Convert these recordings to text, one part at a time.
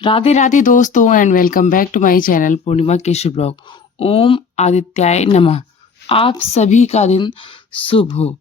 राधे राधे दोस्तों and welcome back to my channel Purnima Keshav blog. ओम आदित्याय नमः। आप सभी का दिन शुभ हो।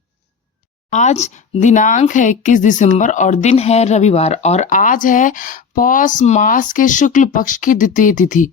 आज दिनांक है 21 दिसंबर और दिन है रविवार और आज है पौष मास के शुक्ल पक्ष की द्वितीय तिथि।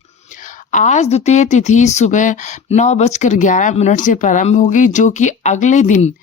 आज द्वितीय तिथि सुबह 9:11 से प्रारंभ होगी, जो कि अगले दिन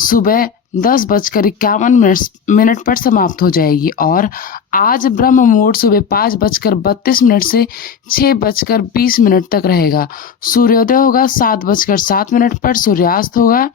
सुबह 10:51 पर समाप्त हो जाएगी और आज ब्रह्म मुहूर्त सुबह 5:32 से 6:20 तक रहेगा। सूर्योदय होगा 7:07 पर, सूर्यास्त होगा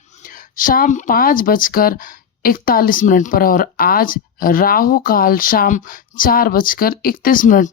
शाम 5:41 पर और आज राहु काल शाम 4:31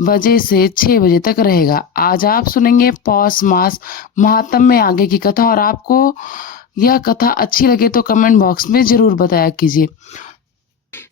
बजे से 6 बजे तक रहेगा। आज आप सुनेंगे पौष मास महात्म्य में आगे की कथा और आपको यह कथा अच्छी लगे तो कमेंट बॉक्स में जरूर बताया कीजिए।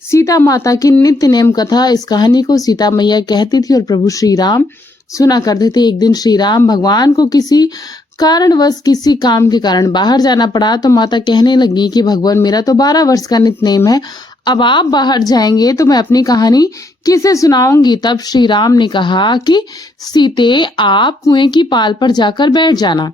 सीता माता की नित्य नेम कथा। इस कहानी को सीता मैया कहती थी और प्रभु श्री राम सुना करते थे। एक दिन श्री राम भगवान को किसी कारणवश किसी काम के कारण बाहर जाना पड़ा तो माता कहने लगी कि भगवान मेरा तो 12 वर्ष का नित्य नेम है, अब आप बाहर जाएंगे तो मैं अपनी कहानी किसे सुनाऊंगी। तब श्री राम ने कहा कि सीते आप कुएं की पाल पर जाकर बैठ जाना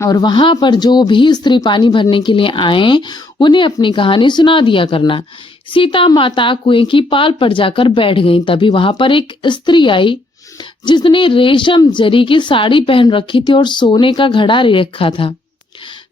और वहां पर जो भी स्त्री पानी भरने के लिए आए उन्हें अपनी कहानी सुना दिया करना। सीता माता कुएं की पाल पर जाकर बैठ गईं। तभी वहां पर एक स्त्री आई जिसने रेशम जरी की साड़ी पहन रखी थी और सोने का घड़ा ले रखा था।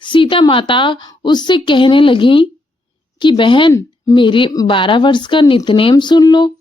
सीता माता उससे कहने लगी कि बहन मेरे 12 वर्ष का नित्यनेम सुन लो।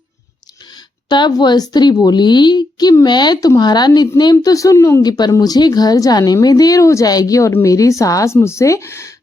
तब वह स्त्री बोली कि मैं तुम्हारा नित्यनेम तो सुन लूंगी, पर मुझे घर जाने में देर हो जाएगी और मेरी सास मुझसे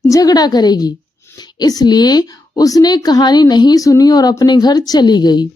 झगड़ा करेगी। इसलिए उसने कहानी नहीं सुनी और अपने घर चली गई।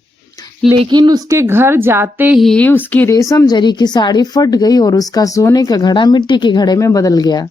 लेकिन उसके घर जाते ही उसकी रेशम जरी की साड़ी फट गई और उसका सोने का घड़ा मिट्टी के घड़े में बदल गया।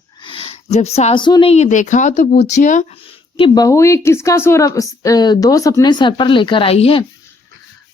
जब सासू ने ये देखा तो पूछा कि बहू ये किसका दोष अपने सर पर लेकर आई है।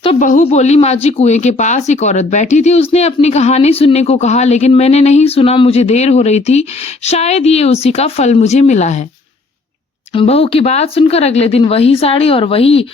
तो बहू बोली माँ जी कुएं के पास एक औरत बैठी थी, उसने अपनी कहानी सुनने को कहा लेकिन मैंने नहीं सुना, मुझे देर हो रही थी, शायद ये उसी का फल मुझे मिला है। बहू की बात सुनकर अगले दिन वही साड़ी और वही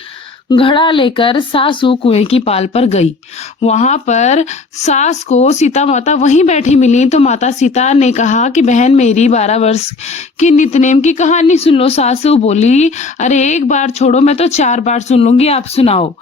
घड़ा लेकर सासू कुएं की पाल पर गई। वहां पर सास को सीता माता वहीं बैठी मिली तो माता सीता ने कहा कि बहन मेरी 12 वर्ष की नित्यनेम की कहानी सुन लो। सासू बोली अरे एक बार छोड़ो, मैं तो 4 बार सुन लूंगी, आप सुनाओ।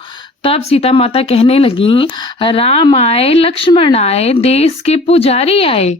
तब सीता माता कहने लगी राम आए लक्ष्मण आए देश के पुजारी आए,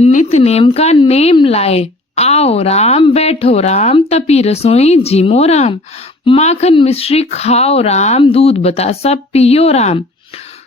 नित्य नेम का नेम लाए, आओ राम बैठो राम तपी रसोई जीमो राम, माखन मिश्री खाओ राम दूध बतासा पियो राम,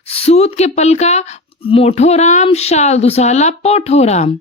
सूत के पलका मोठो राम शाल दुसाला पोठो राम,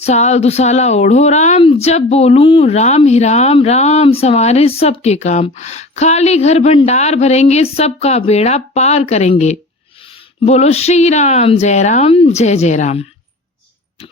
साल दुसाला ओढ़ो राम, जब बोलूं राम ही राम, राम संवारे सबके काम, खाली घर भंडार भरेंगे सबका बेड़ा पार करेंगे, बोलो श्री राम जय जय राम।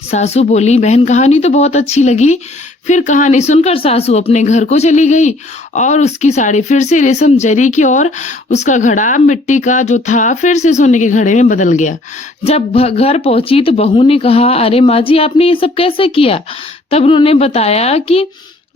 सासू बोली बहन कहानी तो बहुत अच्छी लगी। फिर कहानी सुनकर सासू अपने घर को चली गई और उसकी साड़ी फिर से रेशम जरी की और उसका घड़ा मिट्टी का जो था फिर से सोने के घड़े में बदल गया। जब घर पहुंची तो बहू ने कहा अरे माँ जी आपने ये सब कैसे किया। तब उन्होंने बताया कि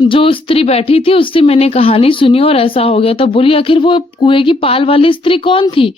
जो स्त्री बैठी थी उससे मैंने कहानी सुनी और ऐसा हो गया। तब बोली आखिर वो कुएं की पाल वाली स्त्री कौन थी।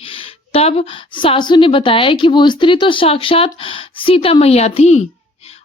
तब सासू ने बताया कि वो स्त्री तो साक्षात सीता मैया थी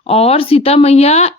और सीता मैया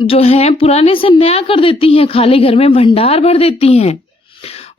जो है पुराने से नया कर देती हैं, खाली घर में भंडार भर देती हैं,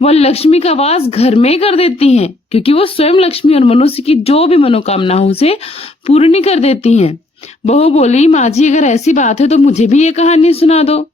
वह लक्ष्मी का वास घर में कर देती हैं क्योंकि वो स्वयं लक्ष्मी और मनुष्य की जो भी मनोकामना हो उसे पूर्ण कर देती हैं। बहू बोली माँ जी अगर ऐसी बात है तो मुझे भी ये कहानी सुना दो।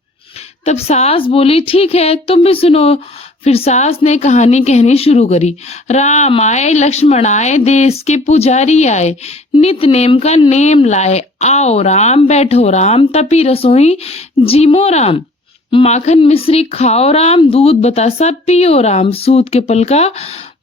तब सास बोली ठीक है तुम भी सुनो। फिर सास ने कहानी कहनी शुरू करी। राम आए लक्ष्मण आए देश के पुजारी आए, नित्य नेम का नेम लाए, आओ राम बैठो राम तपी रसोई जीमो राम, माखन मिश्री खाओ राम दूध बतासा पियो राम, सूत के पलका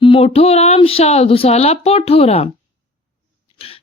मोठो राम शाल दुसाला पोठो राम,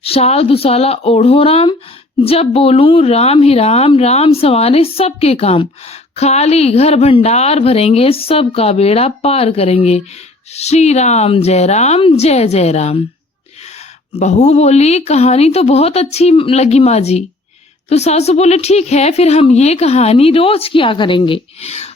शाल दुसाला ओढ़ो राम, जब बोलूं राम ही राम, राम संवारे सबके काम, खाली घर भंडार भरेंगे सबका बेड़ा पार करेंगे, श्री राम जय जय राम। बहू बोली कहानी तो बहुत अच्छी लगी माँ जी। तो सासू बोले ठीक है फिर हम ये कहानी रोज किया करेंगे।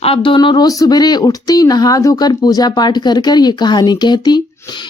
अब दोनों रोज सवेरे उठती नहा धोकर पूजा पाठ कर कर ये कहानी कहती।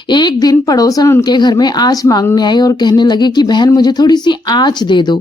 एक दिन पड़ोसन उनके घर में आँच मांगने आई और कहने लगे कि बहन मुझे थोड़ी सी आँच दे दो।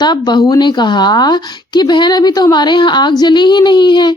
तब बहू ने कहा कि बहन अभी तो हमारे यहाँ आग जली ही नहीं है।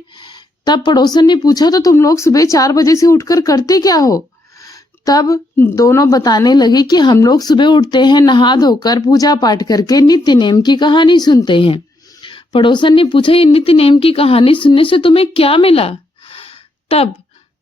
तब पड़ोसन ने पूछा तो तुम लोग सुबह 4 बजे से उठकर करते क्या हो? तब दोनों बताने लगे कि हम लोग सुबह उठते हैं, नहा धोकर पूजा पाठ करके नित्य नेम की कहानी सुनते हैं। पड़ोसन ने पूछा ये नित्य नेम की कहानी सुनने से तुम्हें क्या मिला? तब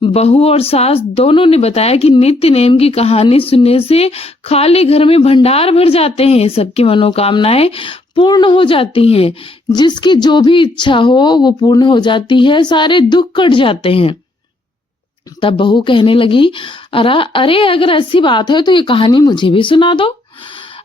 बहू और सास दोनों ने बताया कि नित्य नेम की कहानी सुनने से खाली घर में भंडार भर जाते हैं, सबकी मनोकामनाएं पूर्ण हो जाती हैं, जिसकी जो भी इच्छा हो वो पूर्ण हो जाती है, सारे दुख कट जाते हैं। तब बहू कहने लगी अरे अगर ऐसी बात है तो ये कहानी मुझे भी सुना दो।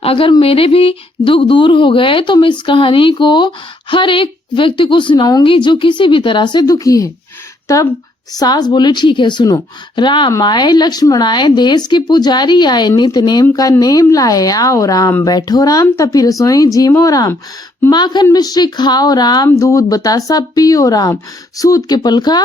अगर मेरे भी दुख दूर हो गए तो मैं इस कहानी को हर एक व्यक्ति को सुनाऊंगी जो किसी भी तरह से दुखी है। तब सास बोली ठीक है सुनो। राम आए लक्ष्मण आए देश के पुजारी आए, नित नेम का नेम लाए, आओ राम बैठो राम तपी रसोई जीमो राम, माखन मिश्री खाओ राम, दूध बतासा पियो राम, सूत के पलखा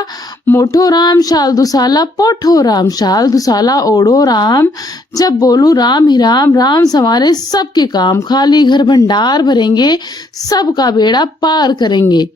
मोठो राम, शाल दुसाला पोठो राम, शाल दुसाला ओढ़ो राम, जब बोलू राम ही राम, राम संवारे सबके काम, खाली घर भंडार भरेंगे, सबका बेड़ा पार करेंगे।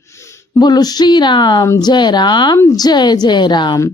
बोलो श्री राम जय जय राम।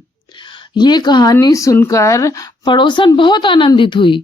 ये कहानी सुनकर पड़ोसन बहुत आनंदित हुई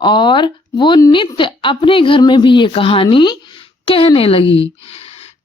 और वो नित्य अपने घर में भी ये कहानी कहने लगी।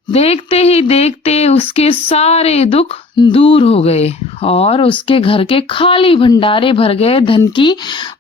देखते ही देखते उसके सारे दुख दूर हो गए और उसके घर के खाली भंडारे भर गए, धन की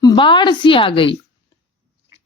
बाढ़ सी आ गई।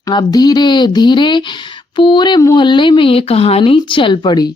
अब धीरे धीरे पूरे मोहल्ले में ये कहानी चल पड़ी,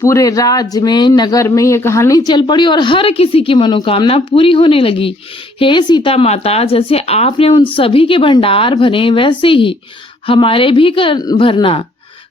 पूरे राज्य में नगर में ये कहानी चल पड़ी और हर किसी की मनोकामना पूरी होने लगी। हे सीता माता, जैसे आपने उन सभी के भंडार भरे वैसे ही हमारे भी भरना।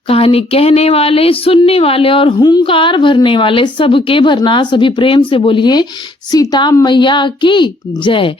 कहानी कहने वाले, सुनने वाले और हुंकार भरने वाले सबके भरना। सभी प्रेम से बोलिए सीता मैया की जय।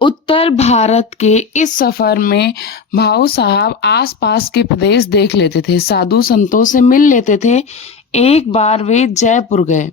उत्तर भारत के इस सफर में भाऊ साहब आसपास के प्रदेश देख लेते थे, साधु संतों से मिल लेते थे। एक बार वे जयपुर गए।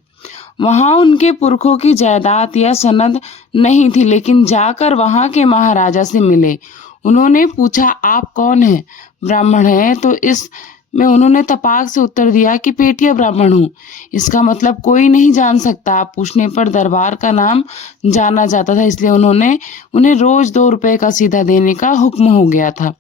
वहां उनके पुरखों की जायदाद या सनद नहीं थी, लेकिन जाकर वहां के महाराजा से मिले। उन्होंने पूछा आप कौन हैं? ब्राह्मण हैं। तो इस में उन्होंने तपाक से उत्तर दिया कि पेटिया ब्राह्मण हूँ। इसका मतलब कोई नहीं जान सकता। पूछने पर दरबार का नाम जाना जाता था, इसलिए उन्हें रोज 2 रुपए का सीधा देने का हुक्म हो गया था।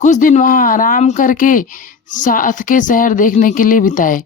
कुछ दिन वहां आराम करके साथ के शहर देखने के लिए बिताए।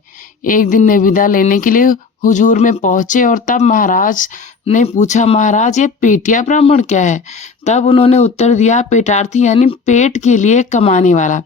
एक दिन वे विदा लेने के लिए हुजूर में पहुंचे और तब महाराज ने पूछा महाराज ये पेटिया ब्राह्मण क्या है? तब उन्होंने उत्तर दिया पेटार्थी यानी पेट के लिए कमाने वाला।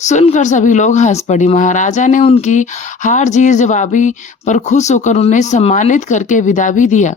सुनकर सभी लोग हंस पड़े। महाराजा ने उनकी हार जीत जवाबी पर खुश होकर उन्हें सम्मानित करके विदा भी दिया।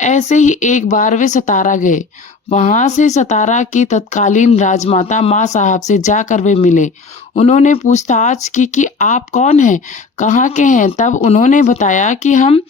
ऐसे ही एक बार वे सतारा गए। वहां से सतारा की तत्कालीन राजमाता माँ साहब से जाकर वे मिले। उन्होंने पूछताछ की कि आप कौन हैं, कहाँ के हैं? तब उन्होंने बताया कि हम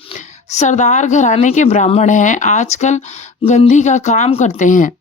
सरदार घराने के ब्राह्मण हैं, आजकल गंधी का काम करते हैं।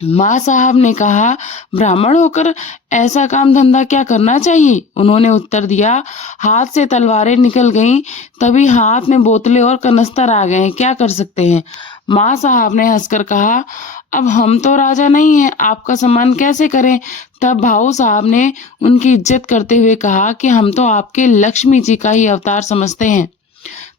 माँ साहब ने कहा ब्राह्मण होकर ऐसा काम धंधा क्या करना चाहिए? उन्होंने उत्तर दिया हाथ से तलवारें निकल गईं, तभी हाथ में बोतलें और कनस्तर आ गए, क्या कर सकते हैं? माँ साहब ने हंसकर कहा अब हम तो राजा नहीं हैं, आपका सम्मान कैसे करें? तब भाऊ साहब ने उनकी इज्जत करते हुए कहा कि हम तो आपके लक्ष्मी जी का ही अवतार समझते हैं।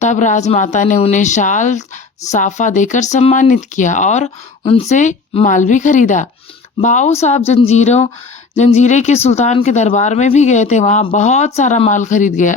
तब राजमाता ने उन्हें शाल साफा देकर सम्मानित किया और उनसे माल भी खरीदा। भाऊ साहब जंजीरे के सुल्तान के दरबार में भी गए थे, वहां बहुत सारा माल खरीद गया।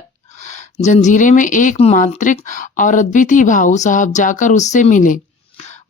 जंजीरे में एक मांत्रिक औरत भी थी। भाऊ साहब जाकर उससे मिले।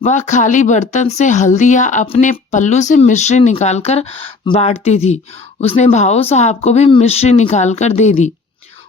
वह खाली बर्तन से हल्दी या अपने पल्लू से मिश्री निकालकर बांटती थी। उसने भाऊ साहब को भी मिश्री निकालकर दे दी।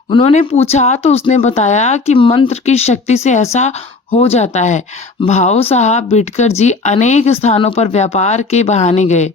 उन्होंने पूछा तो उसने बताया कि मंत्र की शक्ति से ऐसा हो जाता है। भाऊ साहब बिटकर जी अनेक स्थानों पर व्यापार के बहाने गए।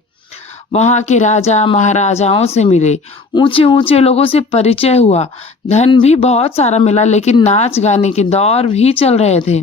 वहां के राजा महाराजाओं से मिले, ऊंचे ऊंचे लोगों से परिचय हुआ। धन भी बहुत सारा मिला, लेकिन नाच गाने के दौर भी चल रहे थे,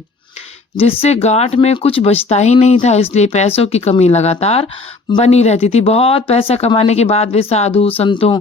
जिससे गांठ में कुछ बचता ही नहीं था। इसलिए पैसों की कमी लगातार बनी रहती थी। बहुत पैसा कमाने के बाद वे साधु संतों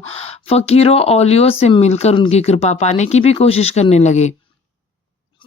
फकीरों औलियों से मिलकर उनकी कृपा पाने की भी कोशिश करने लगे।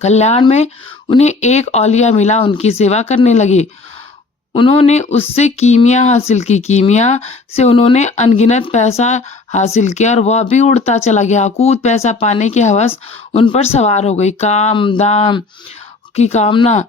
कल्याण में उन्हें एक औलिया मिला, उनकी सेवा करने लगे। उन्होंने उससे कीमिया हासिल की। कीमिया से उन्होंने अनगिनत पैसा हासिल किया और वह भी उड़ता चला गया। कूद पैसा पाने की हवस उन पर सवार हो गई। काम दाम की कामना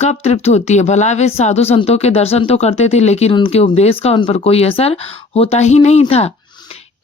कब तृप्त होती है। भला वे साधु संतों के दर्शन तो करते थे, लेकिन उनके उपदेश का उन पर कोई असर होता ही नहीं था।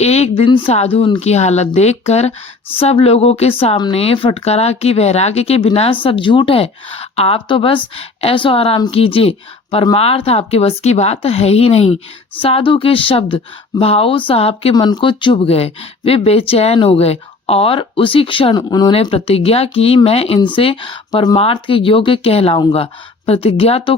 एक दिन साधु उनकी हालत देखकर सब लोगों के सामने फटकारा कि वैराग्य के बिना सब झूठ है, आप तो बस ऐसो आराम कीजिए, परमार्थ आपके बस की बात है ही नहीं। साधु के शब्द भाऊ साहब के मन को चुभ गए। वे बेचैन हो गए और उसी क्षण उन्होंने प्रतिज्ञा की, मैं इनसे परमार्थ के योग्य कहलाऊंगा। प्रतिज्ञा तो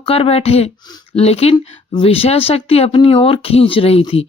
कर बैठे, लेकिन विषय शक्ति अपनी ओर खींच रही थी।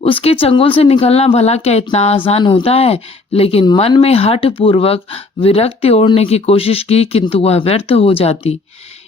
उसके चंगुल से निकलना भला क्या इतना आसान होता है। लेकिन मन में हठ पूर्वक विरक्ति ओढ़ने की कोशिश की, किंतु वह व्यर्थ हो जाती।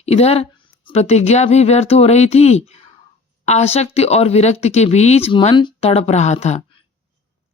इधर प्रतिज्ञा भी व्यर्थ हो रही थी। आसक्ति और विरक्ति के बीच मन तड़प रहा था।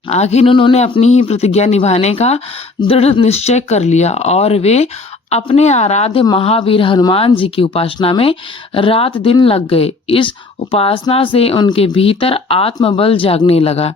आखिर उन्होंने अपनी ही प्रतिज्ञा निभाने का दृढ़ निश्चय कर लिया और वे अपने आराध्य महावीर हनुमान जी की उपासना में रात दिन लग गए। इस उपासना से उनके भीतर आत्मबल जागने लगा।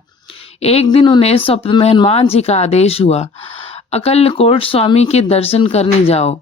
एक दिन उन्हें स्वप्न में हनुमान जी का आदेश हुआ, अक्कलकोट स्वामी के दर्शन करने जाओ।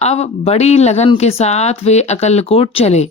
अब बड़ी लगन के साथ वे अक्कलकोट चले।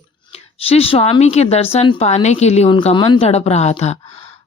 श्री स्वामी के दर्शन पाने के लिए उनका मन तड़प रहा था।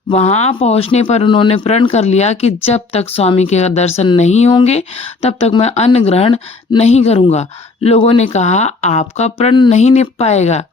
वहां पहुंचने पर उन्होंने प्रण कर लिया कि जब तक स्वामी के दर्शन नहीं होंगे तब तक मैं अन्न ग्रहण नहीं करूंगा। लोगों ने कहा, आपका प्रण नहीं निभ पाएगा।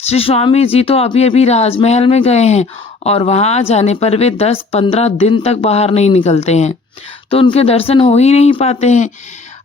श्री स्वामी जी तो अभी अभी राजमहल में गए हैं और वहां जाने पर वे 10-15 दिन तक बाहर नहीं निकलते हैं, तो उनके दर्शन हो ही नहीं पाते हैं।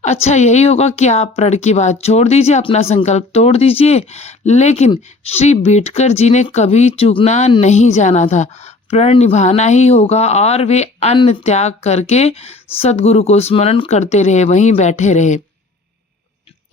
अच्छा यही होगा कि आप प्रण की बात छोड़ दीजिए, अपना संकल्प तोड़ दीजिए। लेकिन श्री बीटकर जी ने कभी चूकना नहीं जाना था, प्रण निभाना ही होगा और वे अन्न त्याग करके सदगुरु को स्मरण करते रहे, वहीं बैठे रहे।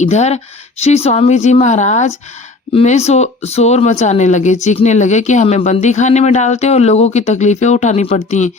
इधर श्री स्वामी जी महाराज में शोर मचाने लगे, चीखने लगे कि हमें बंदी खाने में डालते और लोगों की तकलीफें उठानी पड़ती हैं।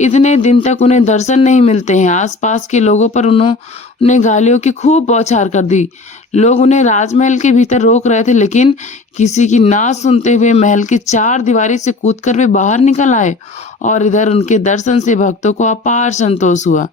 इतने दिन तक उन्हें दर्शन नहीं मिलते हैं। आसपास के लोगों पर उन्होंने गालियों की खूब बौछार कर दी। लोग उन्हें राजमहल के भीतर रोक रहे थे, लेकिन किसी की ना सुनते हुए महल की 4 दीवारी से कूदकर वे बाहर निकल आए और इधर उनके दर्शन से भक्तों को अपार संतोष हुआ।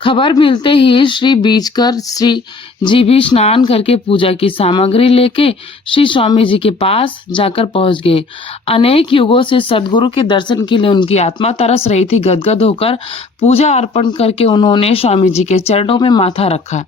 खबर मिलते ही श्री बीजकर श्री जी भी स्नान करके पूजा की सामग्री लेके श्री स्वामी जी के पास जाकर पहुंच गए। अनेक युगों से सदगुरु के दर्शन के लिए उनकी आत्मा तरस रही थी। गदगद होकर पूजा अर्पण करके उन्होंने स्वामी जी के चरणों में माथा रखा।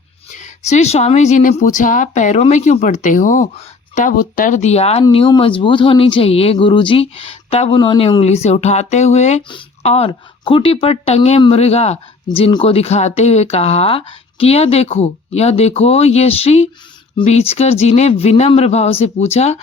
श्री स्वामी जी ने पूछा, पैरों में क्यों पड़ते हो? तब उत्तर दिया, नींव मजबूत होनी चाहिए गुरुजी। तब उन्होंने उंगली से उठाते हुए और खूंटी पर टंगे मृगा जिनको दिखाते हुए कहा कि यह देखो। यह श्री बीचकर जी ने विनम्र भाव से पूछा,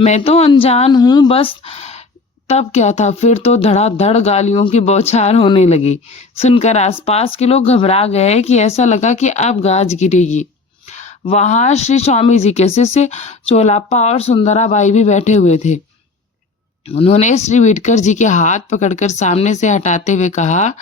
मैं तो अनजान हूं बस। तब क्या था, फिर तो धड़ाधड़ गालियों की बौछार होने लगी। सुनकर आसपास के लोग घबरा गए कि ऐसा लगा कि अब गाज गिरेगी। वहां श्री स्वामी जी के शिष्य चोलाप्पा और सुंदराबाई भी बैठे हुए थे। उन्होंने श्री बीटकर जी के हाथ पकड़कर सामने से हटाते हुए कहा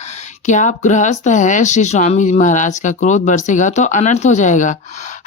कि आप गृहस्थ हैं, श्री स्वामी महाराज का क्रोध बरसेगा तो अनर्थ हो जाएगा,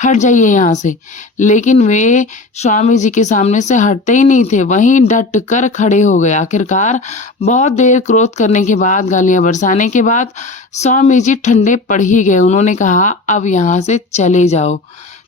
हट जाइए यहाँ से। लेकिन वे स्वामी जी के सामने से हटते ही नहीं थे, वहीं डट कर खड़े हो गए। आखिरकार बहुत देर क्रोध करने के बाद, गालियां बरसाने के बाद स्वामी जी ठंडे पड़ ही गए। उन्होंने कहा, अब यहाँ से चले जाओ,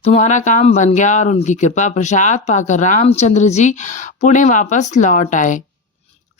तुम्हारा काम बन गया। और उनकी कृपा प्रसाद पाकर रामचंद्र जी पुणे वापस लौट आए।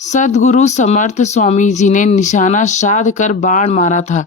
सदगुरु समर्थ स्वामी जी ने निशाना साध कर बाण मारा था।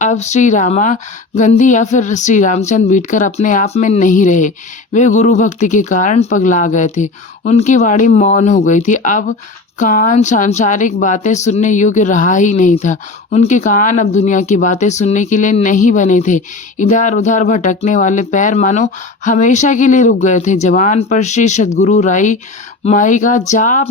अब श्री रामा गांधी या फिर श्री रामचंद्र बीटकर अपने आप में नहीं रहे। वे गुरु भक्ति के कारण पगला गए थे। उनकी वाणी मौन हो गई थी। अब कान सांसारिक बातें सुनने योग्य रहा ही नहीं था। उनके कान अब दुनिया की बातें सुनने के लिए नहीं बने थे। इधर उधर भटकने वाले पैर मानो हमेशा के लिए रुक गए थे। जवान पर श्री सदगुरु राई माई का जाप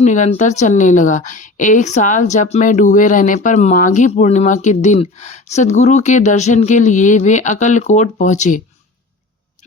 निरंतर चलने लगा। 1 साल जप में डूबे रहने पर माघी पूर्णिमा के दिन सदगुरु के दर्शन के लिए वे अक्कलकोट पहुंचे।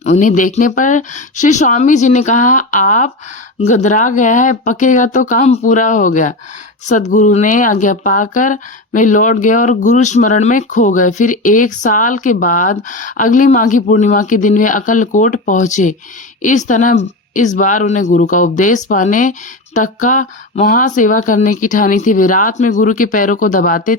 उन्हें देखने पर श्री स्वामी जी ने कहा, आप गदरा गया है, पकेगा तो काम पूरा हो गया। सदगुरु ने आज्ञा पाकर वे लौट गए और गुरु स्मरण में खो गए। फिर 1 साल के बाद अगली माघी पूर्णिमा के दिन वे अक्कलकोट पहुंचे। इस तरह इस बार उन्हें गुरु का उपदेश पाने तक का वहां सेवा करने की ठानी थी। वे रात में गुरु के पैरों को दबाते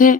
थे।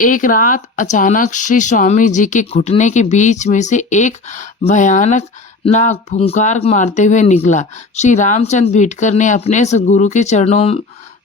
एक रात अचानक श्री स्वामी जी के घुटने के बीच में से एक भयानक नाग फुंकार मारते हुए निकला। श्री रामचंद्र भीटकर ने अपने सदगुरु के चरणों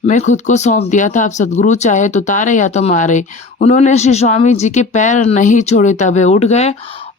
में खुद को सौंप दिया था। अब सदगुरु चाहे तो तारे या तो मारे। उन्होंने श्री स्वामी जी के पैर नहीं छोड़े, तब वे उठ गए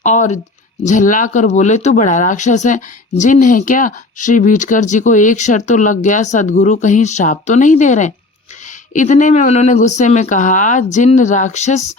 और झल्ला कर बोले, तू बड़ा राक्षस है, जिन है क्या? श्री भीटकर जी को एक शर्त तो लग गया, सदगुरु कहीं श्राप तो नहीं दे रहे। इतने में उन्होंने गुस्से में कहा, जिन राक्षस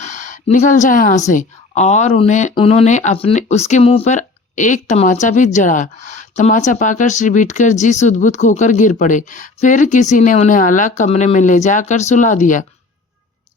निकल जाए यहाँ से। और उन्होंने अपने उसके मुंह पर एक तमाचा भी जड़ा। तमाचा पाकर श्री भीटकर जी सुध-बुध खोकर गिर पड़े। फिर किसी ने उन्हें अलग कमरे में ले जाकर सुला दिया।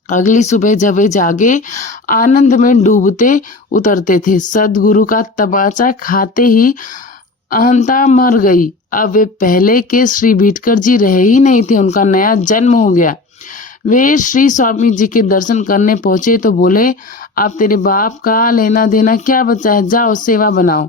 अगली सुबह जब वे जागे, आनंद में डूबते उतरते थे। सदगुरु का तमाचा खाते ही अहंता मर गई। अब वे पहले के श्री भीटकर जी रहे ही नहीं थे, उनका नया जन्म हो गया। वे श्री स्वामी जी के दर्शन करने पहुंचे तो बोले, अब तेरे बाप का लेना देना क्या बचा है, जाओ सेवा बनाओ।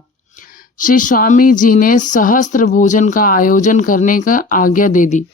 श्री स्वामी जी ने सहस्त्र भोजन का आयोजन करने का आज्ञा दे दी।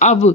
अब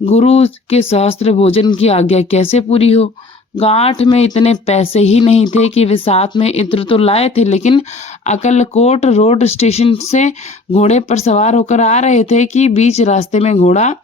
गुरु के सहस्त्र भोजन की आज्ञा कैसे पूरी हो? गांठ में इतने पैसे ही नहीं थे कि वे साथ में इत्र तो लाए थे, लेकिन अकलकोट रोड स्टेशन से घोड़े पर सवार होकर आ रहे थे कि बीच रास्ते में घोड़ा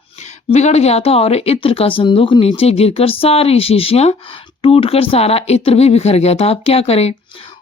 बिगड़ गया था और इत्र का संदूक नीचे गिरकर सारी शीशियां टूटकर सारा इत्र भी बिखर गया था। अब क्या करें?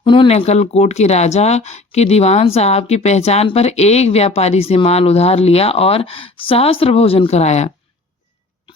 उन्होंने अकलकोट के राजा के दीवान साहब की पहचान पर एक व्यापारी से माल उधार लिया और सहस्त्र भोजन कराया।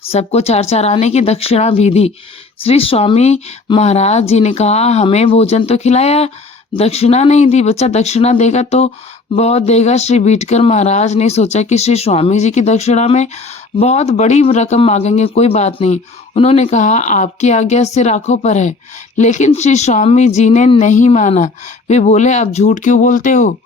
सबको 4-4 आने की दक्षिणा भी दी। श्री स्वामी महाराज जी ने कहा, हमें भोजन तो खिलाया, दक्षिणा नहीं दी। बच्चा दक्षिणा देगा तो बहुत देगा। श्री भीटकर महाराज ने सोचा कि श्री स्वामी जी की दक्षिणा में बहुत बड़ी रकम मांगेंगे, कोई बात नहीं। उन्होंने कहा, आपकी आज्ञा सिर आंखों पर है। लेकिन श्री स्वामी जी ने नहीं माना। वे बोले, अब झूठ क्यों बोलते हो?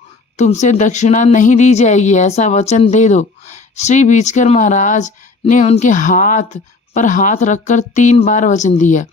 तुमसे दक्षिणा नहीं दी जाएगी, ऐसा वचन दे दो। श्री भीटकर महाराज ने उनके हाथ पर हाथ रखकर 3 बार वचन दिया।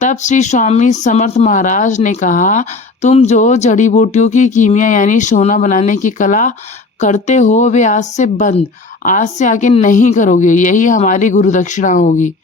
तब श्री स्वामी समर्थ महाराज ने कहा, तुम जो जड़ी बूटियों की कीमिया यानी सोना बनाने की कला करते हो, वे आज से बंद, आज से आगे नहीं करोगे। यही हमारी गुरु दक्षिणा होगी।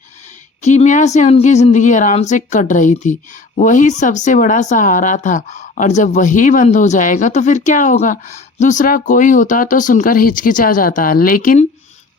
कीमिया से उनकी जिंदगी आराम से कट रही थी, वही सबसे बड़ा सहारा था, और जब वही बंद हो जाएगा तो फिर क्या होगा? दूसरा कोई होता तो सुनकर हिचकिचा जाता, लेकिन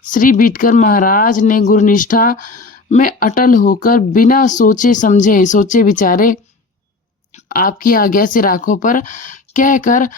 श्री भीटकर महाराज ने गुरुनिष्ठा में अटल होकर बिना सोचे विचारे आपकी आज्ञा से आंखों पर कहकर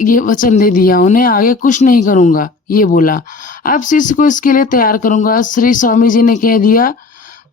ये वचन दे दिया, उन्हें आगे कुछ नहीं करूंगा, ये बोला। अब शिष्य को इसके लिए तैयार करूंगा। श्री स्वामी जी ने कह दिया,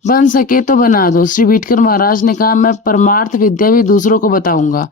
बन सके तो बना दो। श्री भीटकर महाराज ने कहा, मैं परमार्थ विद्या भी दूसरों को बताऊंगा।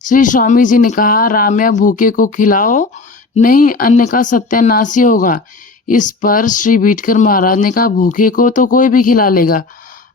श्री स्वामी जी ने कहा, रामया भूखे को खिलाओ, नहीं अन्य का सत्यानाश होगा। इस पर श्री भीटकर महाराज ने कहा, भूखे को तो कोई भी खिला लेगा,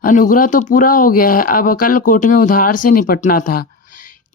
अनुग्रह तो पूरा हो गया है, अब अकलकोट में उधार से निपटना था।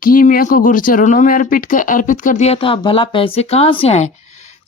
कीमिया को गुरुचरणों में अर्पित कर दिया था, भला पैसे कहाँ से आए?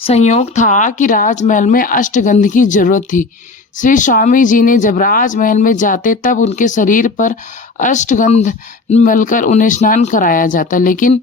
संयोग था कि राजमहल में अष्टगंध की जरूरत थी। श्री स्वामी जी ने जब राजमहल में जाते तब उनके शरीर पर अष्टगंध मलकर उन्हें स्नान कराया जाता, लेकिन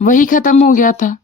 वही खत्म हो गया था।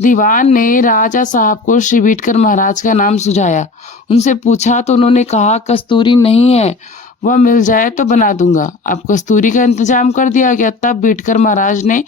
दीवान ने राजा साहब को श्री भीटकर महाराज का नाम सुझाया। उनसे पूछा तो उन्होंने कहा, कस्तूरी नहीं है, वह मिल जाए तो बना दूंगा। अब कस्तूरी का इंतजाम कर दिया गया। तब भीटकर महाराज ने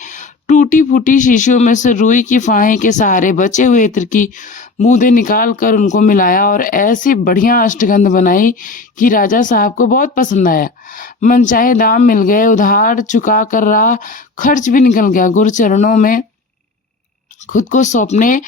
टूटी फूटी शीशियों में से रुई की फाहे के सहारे बचे हुए इत्र की बूंदें निकाल कर उनको मिलाया और ऐसी बढ़िया अष्टगंध बनाई कि राजा साहब को बहुत पसंद आया। मनचाहे दाम मिल गए, उधार चुका कर रहा खर्च भी निकल गया। गुरु चरणों में खुद को सौंपने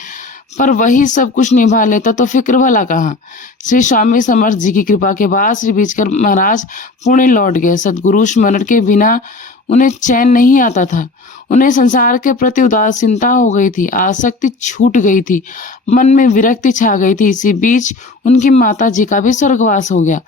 पर वही सब कुछ निभा लेता तो फिक्र भला कहाँ। श्री स्वामी समर्थ जी की कृपा के बाद श्री भीटकर महाराज पुणे लौट गए। सदगुरु स्मरण के बिना उन्हें चैन नहीं आता था। उन्हें संसार के प्रति उदासीनता हो गई थी, आसक्ति छूट गई थी, मन में विरक्ति छा गई थी। इसी बीच उनकी माता जी का भी स्वर्गवास हो गया।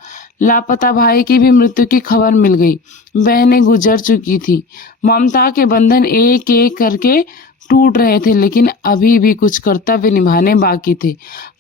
लापता भाई की भी मृत्यु की खबर मिल गई। बहनें गुजर चुकी थी। ममता के बंधन एक एक करके टूट रहे थे, लेकिन अभी भी कुछ कर्तव्य निभाने बाकी थे।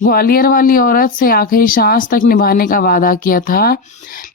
ग्वालियर वाली औरत से आखिरी सांस तक निभाने का वादा किया था,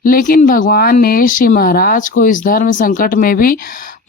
लेकिन भगवान ने श्री महाराज को इस धर्म संकट में भी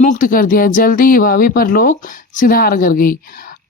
मुक्त कर दिया। जल्दी ही वह भी परलोक सिधार कर गई।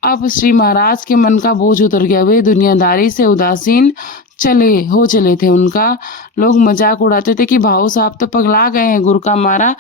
अब श्री महाराज के मन का बोझ उतर गया। वे दुनियादारी से उदासीन चले थे। उनका लोग मजाक उड़ाते थे कि भाऊ साहब तो पगला गए हैं, गुरु का मारा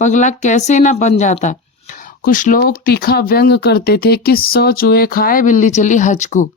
पगला कैसे ना बन जाता। कुछ लोग तीखा व्यंग करते थे कि 100 चूहे खाए बिल्ली चली हज को।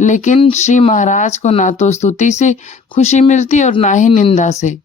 लेकिन श्री महाराज को ना तो स्तुति से खुशी मिलती और ना ही निंदा से।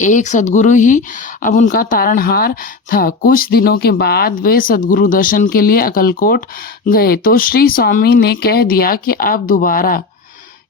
एक सदगुरु ही अब उनका तारणहार था। कुछ दिनों के बाद वे सदगुरु दर्शन के लिए अक्कलकोट गए तो श्री स्वामी ने कह दिया कि आप दोबारा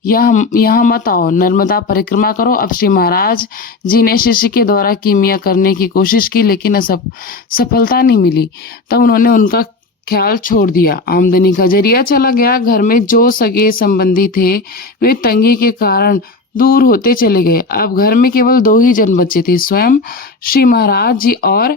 यहाँ मत आओ, नर्मदा परिक्रमा करो। अब श्री महाराज जी ने शिष्य के द्वारा कीमिया करने की कोशिश की, लेकिन सफलता नहीं मिली। तब उन्होंने उनका ख्याल छोड़ दिया। आमदनी का जरिया चला गया। घर में जो सगे संबंधी थे वे तंगी के कारण दूर होते चले गए। अब घर में केवल 2 ही जन बचे थे, स्वयं श्री महाराज जी और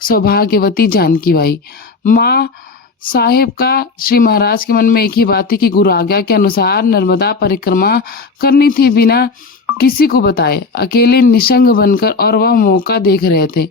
सौभाग्यवती जानकी बाई। माँ साहेब का श्री महाराज के मन में एक ही बात थी कि गुरु आज्ञा के अनुसार नर्मदा परिक्रमा करनी थी, बिना किसी को बताए, अकेले निशंग बनकर, और वह मौका देख रहे थे।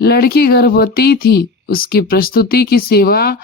लड़की गर्भवती थी। उसकी प्रस्तुति की सेवा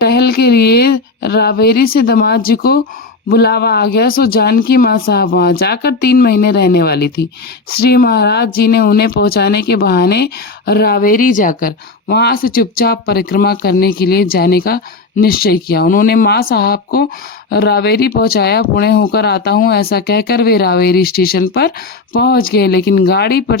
टहल के लिए रावेरी से दामाद जी को बुलावा आ गया। सो जानकी माँ साहब वहां जाकर 3 महीने रहने वाली थी। श्री महाराज जी ने उन्हें पहुंचाने के बहाने रावेरी जाकर वहां से चुपचाप परिक्रमा करने के लिए जाने का निश्चय किया। उन्होंने माँ साहब को रावेरी पहुंचाया। पुणे होकर आता हूँ ऐसा कहकर वे रावेरी स्टेशन पर पहुंच गए, लेकिन गाड़ी पर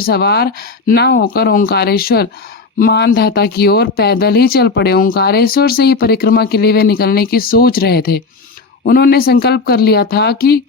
सवार न होकर ओंकारेश्वर मानधाता की ओर पैदल ही चल पड़े। ओंकारेश्वर से ही परिक्रमा के लिए वे निकलने की सोच रहे थे। उन्होंने संकल्प कर लिया था कि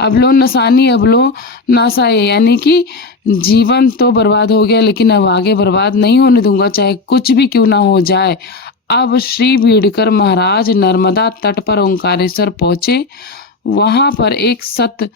अबलो नसानी अबलो नासाए, यानी कि जीवन तो बर्बाद हो गया लेकिन अब आगे बर्बाद नहीं होने दूंगा, चाहे कुछ भी क्यों ना हो जाए। अब श्री बीड़कर महाराज नर्मदा तट पर ओंकारेश्वर पहुंचे। वहां पर एक सत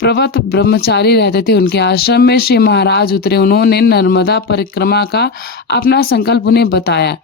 प्रवत ब्रह्मचारी रहते थे। उनके आश्रम में श्री महाराज उतरे। उन्होंने नर्मदा परिक्रमा का अपना संकल्प उन्हें बताया।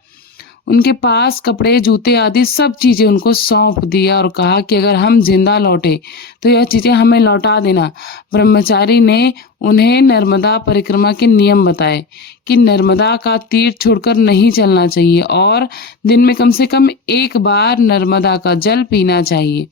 उनके पास कपड़े, जूते आदि सब चीजें उनको सौंप दिया और कहा कि अगर हम जिंदा लौटे तो यह चीजें हमें लौटा देना। ब्रह्मचारी ने उन्हें नर्मदा परिक्रमा के नियम बताए कि नर्मदा का तीर छोड़कर नहीं चलना चाहिए और दिन में कम से कम 1 बार नर्मदा का जल पीना चाहिए।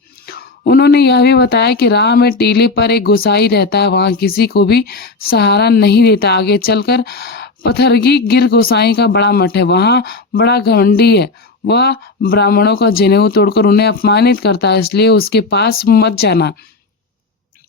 उन्होंने यह भी बताया कि राह में टीले पर एक गोसाई रहता है, वहां किसी को भी सहारा नहीं देता। आगे चलकर पथरगी गिर गोसाई का बड़ा मठ है, वहां बड़ा घमंडी है। वह ब्राह्मणों का जनेऊ तोड़कर उन्हें अपमानित करता है, इसलिए उसके पास मत जाना।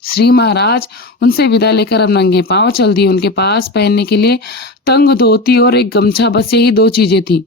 श्री महाराज उनसे विदा लेकर अब नंगे पांव चल दिए। उनके पास पहनने के लिए तंग धोती और एक गमछा, बस यही 2 चीजें थी।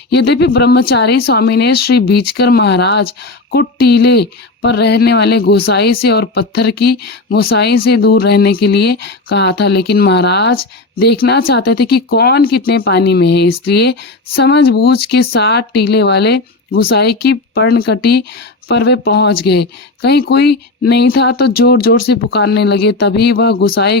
यद्यपि ब्रह्मचारी स्वामी ने श्री बीचकर महाराज को टीले पर रहने वाले गोसाई से और पत्थर की गोसाई से दूर रहने के लिए कहा था, लेकिन महाराज देखना चाहते थे कि कौन कितने पानी में है, इसलिए समझबूझ के 60 टीले वाले गोसाई की पर्णकटी पर वे पहुंच गए। कहीं कोई नहीं था तो जोर जोर से पुकारने लगे। तभी वह गोसाई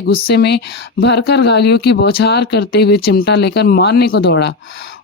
गुस्से में भरकर गालियों की बौछार करते हुए चिमटा लेकर मारने को दौड़ा।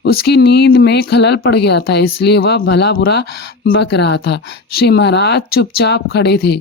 उसकी नींद में खलल पड़ गया था, इसलिए वह भला बुरा बक रहा था। श्री महाराज चुपचाप खड़े थे।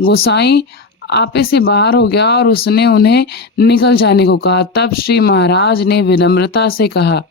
गोसाई आपे से बाहर हो गया और उसने उन्हें निकल जाने को कहा। तब श्री महाराज ने विनम्रता से कहा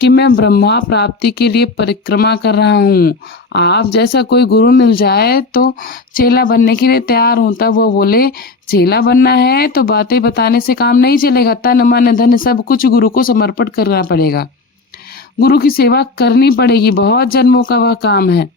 कि मैं ब्रह्मा प्राप्ति के लिए परिक्रमा कर रहा हूँ, आप जैसा कोई गुरु मिल जाए तो चेला बनने के लिए तैयार हूँ। तब वो बोले, चेला बनना है तो बातें बताने से काम नहीं चलेगा, तन मन धन सब कुछ गुरु को समर्पण करना पड़ेगा, गुरु की सेवा करनी पड़ेगी, बहुत जन्मों का वह काम है।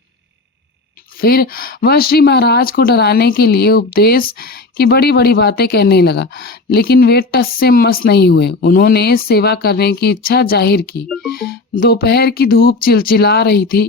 फिर वह श्री महाराज को डराने के लिए उपदेश की बड़ी बड़ी बातें कहने लगा, लेकिन वे टस से मस नहीं हुए। उन्होंने सेवा करने की इच्छा जाहिर की। दोपहर की धूप चिलचिला रही थी।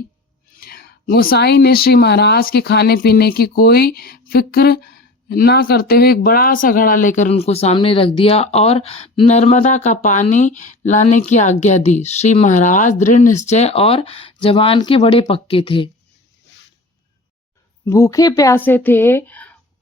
गोसाई ने श्री महाराज के खाने पीने की कोई फिक्र ना करते हुए एक बड़ा सा घड़ा लेकर उनको सामने रख दिया और नर्मदा का पानी लाने की आज्ञा दी। श्री महाराज दृढ़ निश्चय और जबान के बड़े पक्के थे। भूखे प्यासे थे,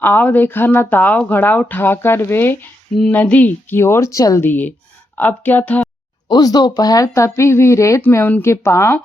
आव देखा न ताव, घड़ा उठाकर वे नदी की ओर चल दिए। अब क्या था, उस दोपहर तपी हुई रेत में उनके पांव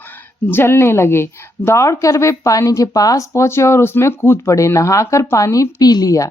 जलने लगे। दौड़कर वे पानी के पास पहुंचे और उसमें कूद पड़े। नहाकर पानी पी लिया,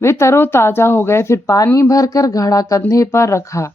वे तरोताजा हो गए। फिर पानी भरकर घड़ा कंधे पर रखा।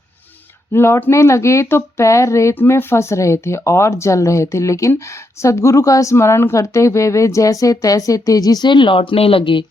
लौटने लगे तो पैर रेत में फंस रहे थे और जल रहे थे, लेकिन सद्गुरु का स्मरण करते हुए वे जैसे तैसे तेजी से लौटने लगे।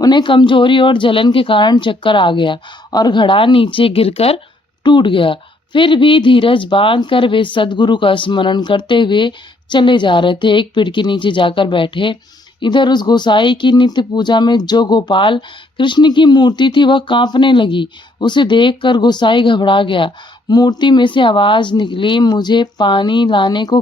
उन्हें कमजोरी और जलन के कारण चक्कर आ गया और घड़ा नीचे गिरकर टूट गया। फिर भी धीरज बांधकर वे सद्गुरु का स्मरण करते हुए चले जा रहे थे। एक पेड़ के नीचे जाकर बैठे। इधर उस गोसाई की नित्य पूजा में जो गोपाल कृष्ण की मूर्ति थी वह कांपने लगी। उसे देखकर गोसाई घबरा गया। मूर्ति में से आवाज निकली, मुझे पानी लाने को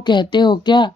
कहते हो क्या?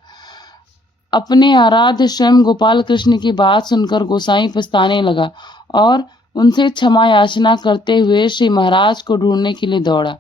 अपने आराध्य स्वयं गोपाल कृष्ण की बात सुनकर गोसाई पछताने लगा और उनसे क्षमा याचना करते हुए श्री महाराज को ढूंढने के लिए दौड़ा।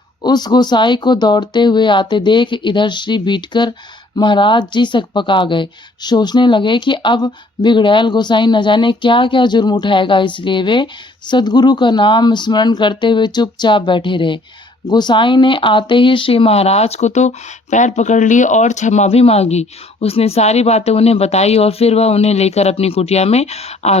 उस गोसाई को दौड़ते हुए आते देख इधर श्री बीटकर महाराज जी सकपका गए। सोचने लगे कि अब बिगड़ैल गोसाई न जाने क्या क्या जुर्म उठाएगा, इसलिए वे सद्गुरु का नाम स्मरण करते हुए चुपचाप बैठे रहे। गोसाई ने आते ही श्री महाराज को तो पैर पकड़ लिए और क्षमा भी मांगी। उसने सारी बातें उन्हें बताई और फिर वह उन्हें लेकर अपनी कुटिया में आ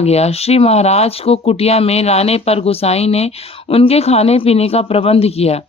गया। श्री महाराज को कुटिया में लाने पर गोसाई ने उनके खाने पीने का प्रबंध किया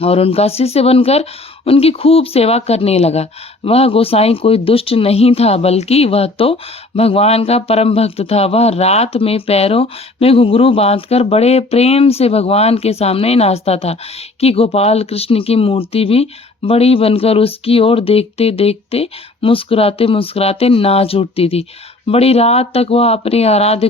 और उनका शिष्य बनकर उनकी खूब सेवा करने लगा। वह गोसाई कोई दुष्ट नहीं था, बल्कि वह तो भगवान का परम भक्त था। वह रात में पैरों में घुंघरू बांधकर बड़े प्रेम से भगवान के सामने नाचता था कि गोपाल कृष्ण की मूर्ति भी बड़ी बनकर उसकी ओर देखते देखते मुस्कुराते मुस्कुराते नाच उठती थी। बड़ी रात तक वह अपने आराध्य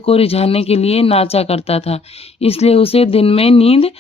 को रिझाने के लिए नाचा करता था, इसलिए उसे दिन में नींद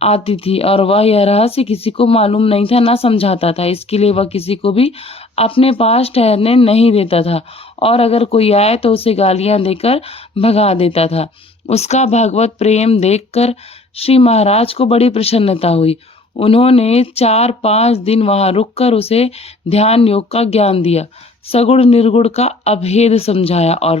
आती थी और वह यह रहस्य किसी को मालूम नहीं था, न समझाता था। इसके लिए वह किसी को भी अपने पास ठहरने नहीं देता था और अगर कोई आए तो उसे गालियां देकर भगा देता था। उसका भगवत प्रेम देखकर श्री महाराज को बड़ी प्रसन्नता हुई। उन्होंने 4-5 दिन वहां रुककर उसे ध्यान योग का ज्ञान दिया, सगुण निर्गुण का अभेद समझाया और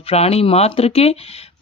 प्राणी मात्र के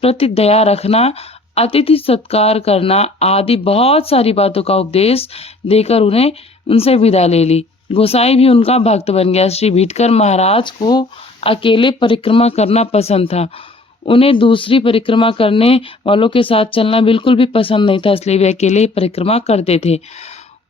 प्रति दया रखना, अतिथि सत्कार करना आदि बहुत सारी बातों का उपदेश देकर उन्हें उनसे विदा ले ली। गोसाई भी उनका भक्त बन गया। श्री भीटकर महाराज को अकेले परिक्रमा करना पसंद था। उन्हें दूसरी परिक्रमा करने वालों के साथ चलना बिल्कुल भी पसंद नहीं था, इसलिए वे अकेले ही परिक्रमा करते थे।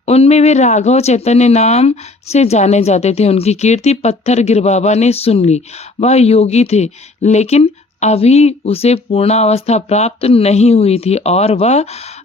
उनमें वे राघव चैतन्य नाम से जाने जाते थे। उनकी कीर्ति पत्थर गिर बाबा ने सुन ली। वह योगी थे, लेकिन अभी उसे पूर्णावस्था प्राप्त नहीं हुई थी और वह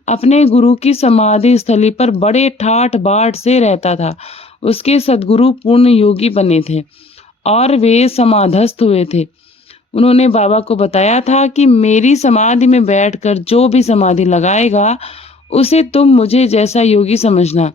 अपने गुरु की समाधि स्थली पर बड़े ठाठ बाट से रहता था। उसके सद्गुरु पूर्ण योगी बने थे और वे समाधस्थ हुए थे। उन्होंने बाबा को बताया था कि मेरी समाधि में बैठकर जो भी समाधि लगाएगा उसे तुम मुझे जैसा योगी समझना।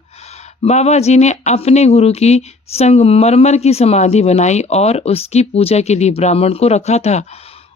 बाबा जी ने अपने गुरु की संगमरमर की समाधि बनाई और उसकी पूजा के लिए ब्राह्मण को रखा था।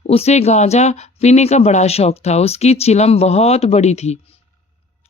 उसे गांजा पीने का बड़ा शौक था। उसकी चिलम बहुत बड़ी थी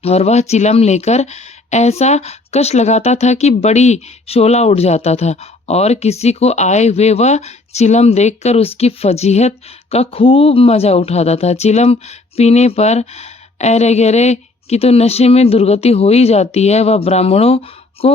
और वह चिलम लेकर ऐसा कश लगाता था कि बड़ी शोला उठ जाता था और किसी को आए हुए वह चिलम देखकर उसकी फजीहत का खूब मजा उठाता था। चिलम पीने पर ऐरे गहरे की तो नशे में दुर्गति हो ही जाती है। वह ब्राह्मणों को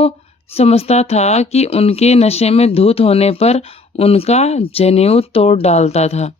समझता था कि उनके नशे में धूत होने पर उनका जनेऊ तोड़ डालता था।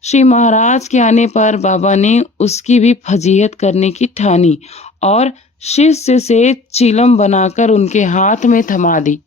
श्री महाराज के आने पर बाबा ने उसकी भी फजीहत करने की ठानी और शिष्य से चिलम बनाकर उनके हाथ में थमा दी।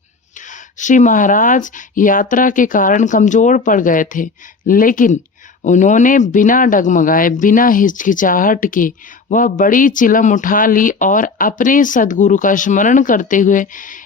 श्री महाराज यात्रा के कारण कमजोर पड़ गए थे, लेकिन उन्होंने बिना डगमगाए, बिना हिचकिचाहट के वह बड़ी चिलम उठा ली और अपने सद्गुरु का स्मरण करते हुए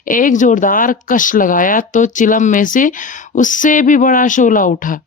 एक जोरदार कश लगाया तो चिलम में से उससे भी बड़ा शोला उठा।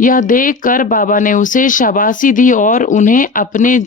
यह देखकर बाबा ने उसे शाबाशी दी और उन्हें अपने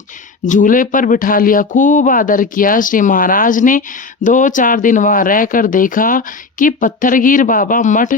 झूले पर बिठा लिया, खूब आदर किया। श्री महाराज ने 2-4 दिन वहां रहकर देखा कि पत्थरगीर बाबा मठ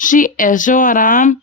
श्री ऐशो आराम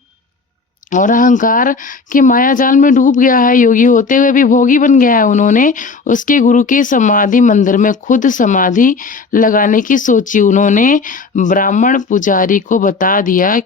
और अहंकार के माया जाल में डूब गया है, योगी होते हुए भी भोगी बन गया है। उन्होंने उसके गुरु के समाधि मंदिर में खुद समाधि लगाने की सोची। उन्होंने ब्राह्मण पुजारी को बता दिया,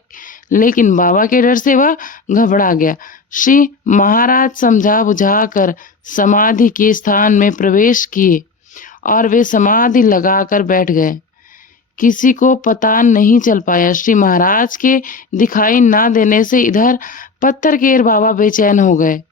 लेकिन बाबा के डर से वह घबरा गया। श्री महाराज समझा बुझा कर समाधि के स्थान में प्रवेश किए और वे समाधि लगाकर बैठ गए। किसी को पता नहीं चल पाया। श्री महाराज के दिखाई ना देने से इधर पत्थरकेर बाबा बेचैन हो गए।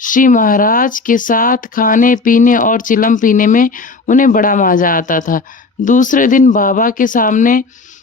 श्री महाराज के साथ खाने पीने और चिलम पीने में उन्हें बड़ा मजा आता था। दूसरे दिन बाबा के सामने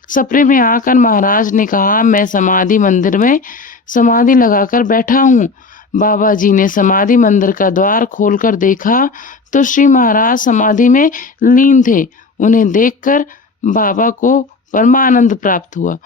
सपने में आकर महाराज ने कहा, मैं समाधि मंदिर में समाधि लगाकर बैठा हूँ। बाबा जी ने समाधि मंदिर का द्वार खोलकर देखा तो श्री महाराज समाधि में लीन थे। उन्हें देखकर बाबा को परमानंद प्राप्त हुआ।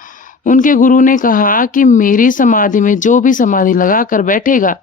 उनके गुरु ने कहा कि मेरी समाधि में जो भी समाधि लगाकर बैठेगा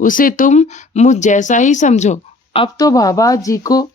उसे तुम मुझ जैसा ही समझो। अब तो बाबा जी को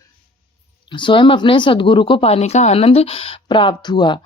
स्वयं अपने सदगुरु को पाने का आनंद प्राप्त हुआ।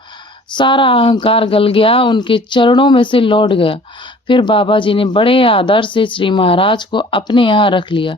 सारा अहंकार गल गया, उनके चरणों में से लौट गया। फिर बाबा जी ने बड़े आदर से श्री महाराज को अपने यहाँ रख लिया।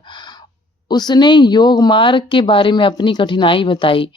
उसने योग मार्ग के बारे में अपनी कठिनाई बताई।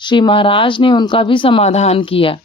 श्री महाराज ने उनका भी समाधान किया।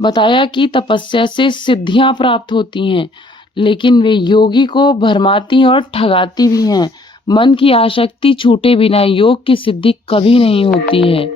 बताया कि तपस्या से सिद्धियां प्राप्त होती हैं, लेकिन वे योगी को भरमाती और ठगाती भी हैं। मन की आसक्ति छूटे बिना योग की सिद्धि कभी नहीं होती है।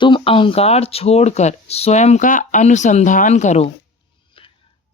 तुम अहंकार छोड़कर स्वयं का अनुसंधान करो।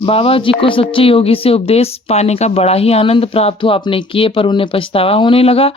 बाबा जी को सच्चे योगी से उपदेश पाने का बड़ा ही आनंद प्राप्त हुआ। अपने किए पर उन्हें पछतावा होने लगा।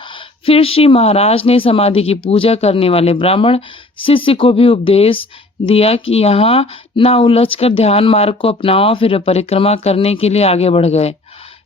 फिर श्री महाराज ने समाधि की पूजा करने वाले ब्राह्मण शिष्य को भी उपदेश दिया कि यहाँ ना उलझकर ध्यान मार्ग को अपनाओ। फिर परिक्रमा करने के लिए आगे बढ़ गए।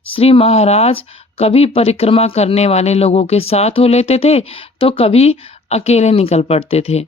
श्री महाराज कभी परिक्रमा करने वाले लोगों के साथ हो लेते थे तो कभी अकेले निकल पड़ते थे।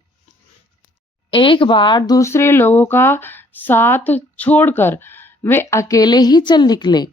एक बार दूसरे लोगों का साथ छोड़कर वे अकेले ही चल निकले।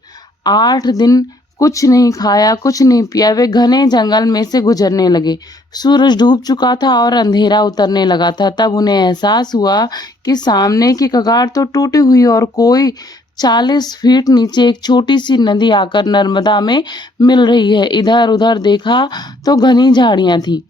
8 दिन कुछ नहीं खाया, कुछ नहीं पिया। वे घने जंगल में से गुजरने लगे। सूरज डूब चुका था और अंधेरा उतरने लगा था। तब उन्हें एहसास हुआ कि सामने की कगार तो टूटी हुई और कोई 40 फीट नीचे एक छोटी सी नदी आकर नर्मदा में मिल रही है। इधर उधर देखा तो घनी झाड़ियां थी।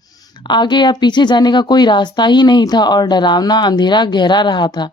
आगे या पीछे जाने का कोई रास्ता ही नहीं था और डरावना अंधेरा गहरा रहा था।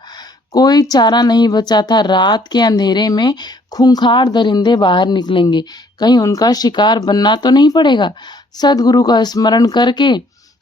कोई चारा नहीं बचा था। रात के अंधेरे में खूंखार दरिंदे बाहर निकलेंगे, कहीं उनका शिकार बनना तो नहीं पड़ेगा। सदगुरु का स्मरण करके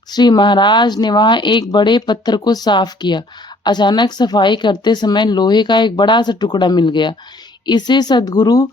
श्री महाराज ने वहां एक बड़े पत्थर को साफ किया। अचानक सफाई करते समय लोहे का एक बड़ा सा टुकड़ा मिल गया। इसे सदगुरु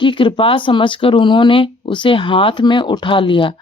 की कृपा समझकर उन्होंने उसे हाथ में उठा लिया।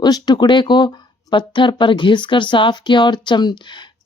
उस टुकड़े को पत्थर पर घिसकर साफ किया और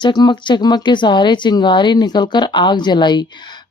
चकमक चकमक के सहारे चिंगारी निकलकर आग जलाई।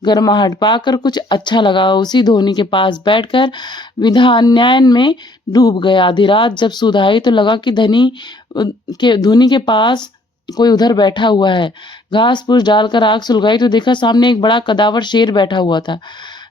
गर्माहट पाकर कुछ अच्छा लगा। उसी धोनी के पास बैठकर विधान्यायन में डूब गया। आधी रात जब सुध आई तो लगा कि धोनी के पास कोई उधर बैठा हुआ है। घास फूस डालकर आग सुलगाई तो देखा सामने एक बड़ा कदावर शेर बैठा हुआ था।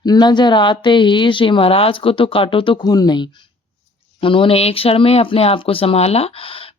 नजर आते ही श्री महाराज को तो काटो तो खून नहीं। उन्होंने एक क्षण में अपने आप को संभाला।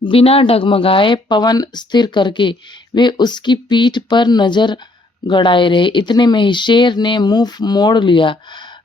बिना डगमगाए पवन स्थिर करके वे उसकी पीठ पर नजर गड़ाए रहे। इतने में ही शेर ने मुंह मोड़ लिया।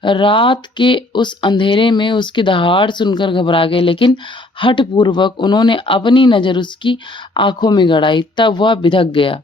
रात के उस अंधेरे में उसकी दहाड़ सुनकर घबरा गए, लेकिन हठपूर्वक उन्होंने अपनी नजर उसकी आंखों में गड़ाई। तब वह बिधक गया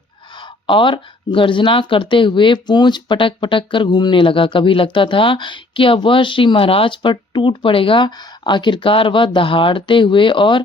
और गर्जना करते हुए पूंछ पटक पटक कर घूमने लगा। कभी लगता था कि अब वह श्री महाराज पर टूट पड़ेगा। आखिरकार वह दहाड़ते हुए और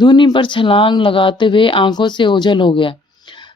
धूनी पर छलांग लगाते हुए आंखों से ओझल हो गया।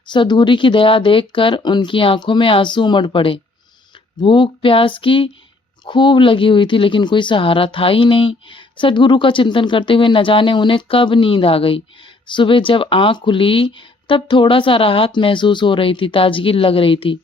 सदगुरु की दया देखकर उनकी आंखों में आंसू उमड़ पड़े। भूख प्यास की खूब लगी हुई थी, लेकिन कोई सहारा था ही नहीं। सदगुरु का चिंतन करते हुए न जाने उन्हें कब नींद आ गई। सुबह जब आंख खुली तब थोड़ा सा राहत महसूस हो रही थी, ताजगी लग रही थी।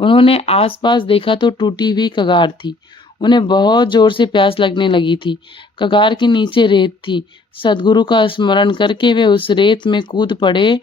उन्होंने आसपास देखा तो टूटी हुई कगार थी। उन्हें बहुत जोर से प्यास लगने लगी थी। कगार के नीचे रेत थी। सदगुरु का स्मरण करके वे उस रेत में कूद पड़े।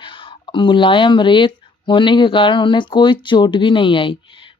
मुलायम रेत होने के कारण उन्हें कोई चोट भी नहीं आई।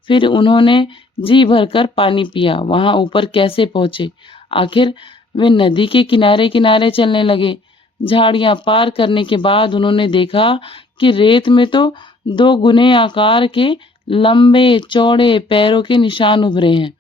फिर उन्होंने जी भरकर पानी पिया। वहां ऊपर कैसे पहुंचे? आखिर वे नदी के किनारे किनारे चलने लगे। झाड़ियां पार करने के बाद उन्होंने देखा कि रेत में तो 2 गुने आकार के लंबे चौड़े पैरों के निशान उभरे हैं।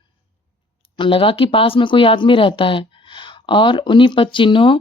लगा कि पास में कोई आदमी रहता है और उन्हीं पद चिन्हों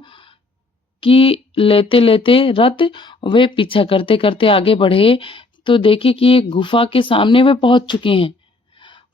की लेते लेते रथ वे पीछा करते करते आगे बढ़े तो देखे कि एक गुफा के सामने वे पहुंच चुके हैं।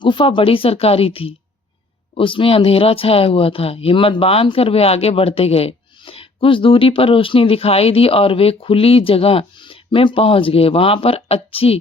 गुफा बड़ी सरकारी थी। उसमें अंधेरा छाया हुआ था। हिम्मत बांधकर वे आगे बढ़ते गए। कुछ दूरी पर रोशनी दिखाई दी और वे खुली जगह में पहुंच गए। वहां पर अच्छी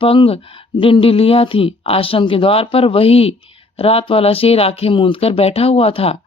पंग डिंडलियां थी। आश्रम के द्वार पर वही रात वाला शेर आंखें मूंद कर बैठा हुआ था।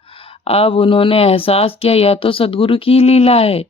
अब उन्होंने एहसास किया यह तो सदगुरु की ही लीला है।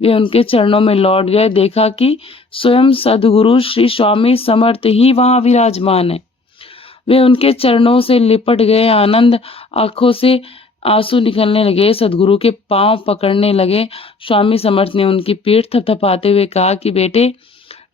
वे उनके चरणों में लौट गए, देखा कि स्वयं सदगुरु श्री स्वामी समर्थ ही वहां विराजमान है। वे उनके चरणों से लिपट गए, आनंद आंखों से आंसू निकलने लगे, सदगुरु के पांव पकड़ने लगे। स्वामी समर्थ ने उनकी पीठ थपथपाते हुए कहा कि बेटे,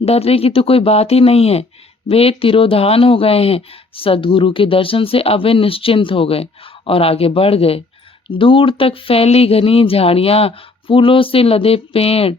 डरने की तो कोई बात ही नहीं है। वे तिरोधान हो गए हैं। सदगुरु के दर्शन से अब वे निश्चिंत हो गए और आगे बढ़ गए। दूर तक फैली घनी झाड़ियां, फूलों से लदे पेड़,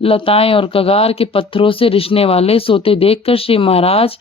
लताएं और कगार के पत्थरों से रिसने वाले सोते देखकर श्री महाराज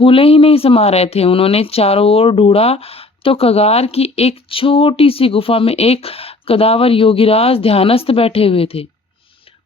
फूले ही नहीं समा रहे थे। उन्होंने चारों ओर ढूंढा तो कगार की एक छोटी सी गुफा में एक कदावर योगीराज ध्यानस्थ बैठे हुए थे।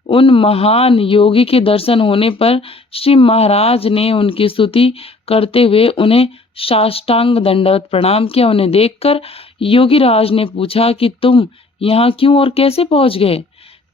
उन महान योगी के दर्शन होने पर श्री महाराज ने उनकी स्तुति करते हुए उन्हें साष्टांग दंडवत प्रणाम किया। उन्हें देखकर योगीराज ने पूछा कि तुम यहाँ क्यों और कैसे पहुंच गए?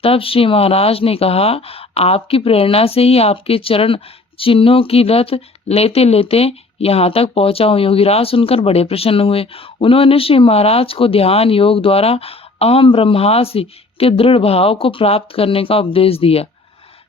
तब श्री महाराज ने कहा, आपकी प्रेरणा से ही आपके चरण चिन्हों की रत लेते लेते यहाँ तक पहुंचा हूँ। योगीराज सुनकर बड़े प्रसन्न हुए। उन्होंने श्री महाराज को ध्यान योग द्वारा अहम ब्रह्मास्मि के दृढ़ भाव को प्राप्त करने का उपदेश दिया।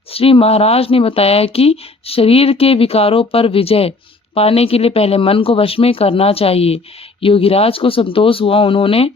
श्री महाराज ने बताया कि शरीर के विकारों पर विजय पाने के लिए पहले मन को वश में करना चाहिए। योगीराज को संतोष हुआ। उन्होंने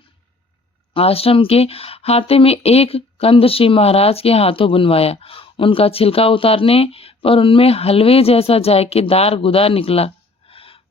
आश्रम के हाथे में एक कंद श्री महाराज के हाथों बुनवाया। उनका छिलका उतारने पर उनमें हलवे जैसा जायकेदार गुदा निकला।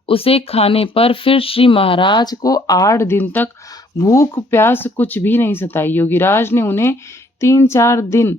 उसे खाने पर फिर श्री महाराज को 8 दिन तक भूख प्यास कुछ भी नहीं सताई। योगीराज ने उन्हें 3-4 दिन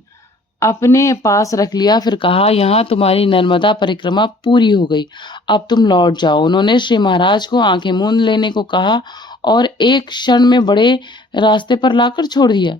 अपने पास रख लिया, फिर कहा, यहाँ तुम्हारी नर्मदा परिक्रमा पूरी हो गई, अब तुम लौट जाओ। उन्होंने श्री महाराज को आंखें मूंद लेने को कहा और एक क्षण में बड़े रास्ते पर लाकर छोड़ दिया।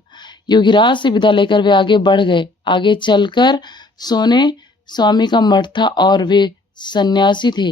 योगीराज से विदा लेकर वे आगे बढ़ गए। आगे चलकर सोने स्वामी का मठ था और वे सन्यासी थे।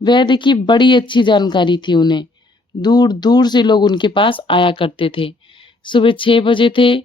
वैद्य की बड़ी अच्छी जानकारी थी उन्हें। दूर दूर से लोग उनके पास आया करते थे। सुबह 6 बजे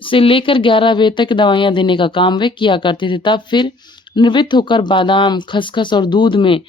से लेकर 11 बजे तक दवाइयां देने का काम वे किया करते थे। तब फिर निवृत्त होकर बादाम, खसखस और दूध में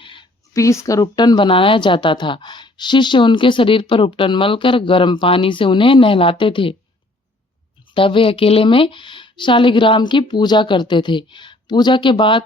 पीस कर उपटन बनाया जाता था। शिष्य उनके शरीर पर उपटन मलकर गर्म पानी से उन्हें नहलाते थे। तब वे अकेले में शालिग्राम की पूजा करते थे। पूजा के बाद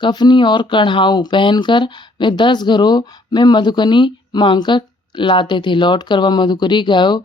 कफनी और कढ़ाऊ पहनकर वे 10 घरों में मधुकनी मांगकर लाते थे। लौटकर वह मधुकरी गायों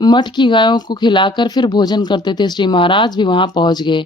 मठ की गायों को खिलाकर फिर भोजन करते थे। श्री महाराज भी वहां पहुंच गए।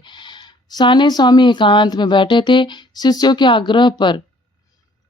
साने स्वामी एकांत में बैठे थे। शिष्यों के आग्रह पर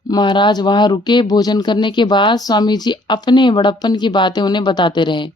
महाराज वहां रुके। भोजन करने के बाद स्वामी जी अपने बड़प्पन की बातें उन्हें बताते रहे।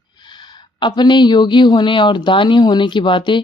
अपने योगी होने और दानी होने की बातें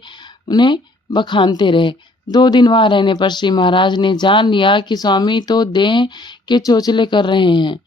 उन्हें बखानते रहे। 2 दिन वहां रहने पर श्री महाराज ने जान लिया कि स्वामी तो देह के चोचले कर रहे हैं।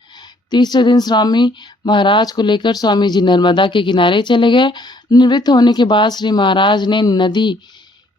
तीसरे दिन स्वामी महाराज को लेकर स्वामी जी नर्मदा के किनारे चले गए। निवृत्त होने के बाद श्री महाराज ने नदी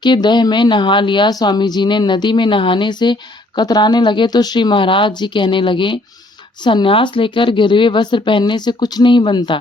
के दह में नहा लिया। स्वामी जी ने नदी में नहाने से कतराने लगे तो श्री महाराज जी कहने लगे, संन्यास लेकर गिरवे वस्त्र पहनने से कुछ नहीं बनता।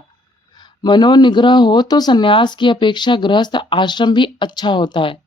मनोनिग्रह हो तो संन्यास की अपेक्षा गृहस्थ आश्रम भी अच्छा होता है।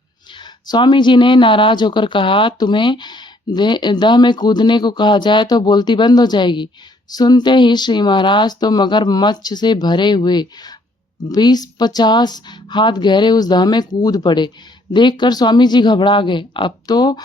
स्वामी जी ने नाराज होकर कहा, तुम्हें दह में कूदने को कहा जाए तो बोलती बंद हो जाएगी। सुनते ही श्री महाराज तो मगरमच्छ से भरे हुए 20-50 हाथ गहरे उस दह में कूद पड़े। देखकर स्वामी जी घबरा गए। अब तो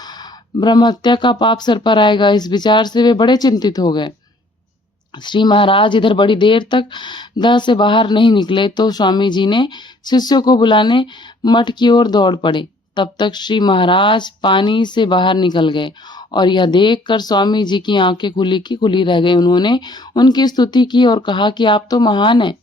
ब्रह्महत्या का पाप सर पर आएगा, इस विचार से वे बड़े चिंतित हो गए। श्री महाराज इधर बड़ी देर तक दह से बाहर नहीं निकले तो स्वामी जी ने शिष्यों को बुलाने मठ की ओर दौड़ पड़े। तब तक श्री महाराज पानी से बाहर निकल गए और यह देखकर स्वामी जी की आंखें खुली की खुली रह गई। उन्होंने उनकी स्तुति की और कहा कि आप तो महान हैं।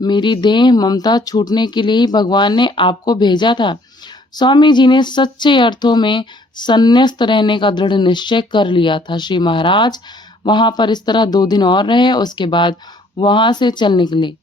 मेरी देह ममता छूटने के लिए ही भगवान ने आपको भेजा था। स्वामी जी ने सच्चे अर्थों में संन्यस्त रहने का दृढ़ निश्चय कर लिया था। श्री महाराज वहां पर इस तरह 2 दिन और रहे, उसके बाद वहां से चल निकले।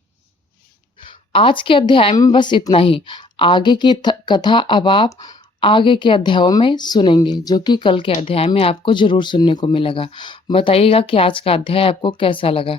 आज के अध्याय में बस इतना ही। आगे की कथा अब आप आगे के अध्यायों में सुनेंगे, जो कि कल के अध्याय में आपको जरूर सुनने को मिलेगा। बताइएगा कि आज का अध्याय आपको कैसा लगा।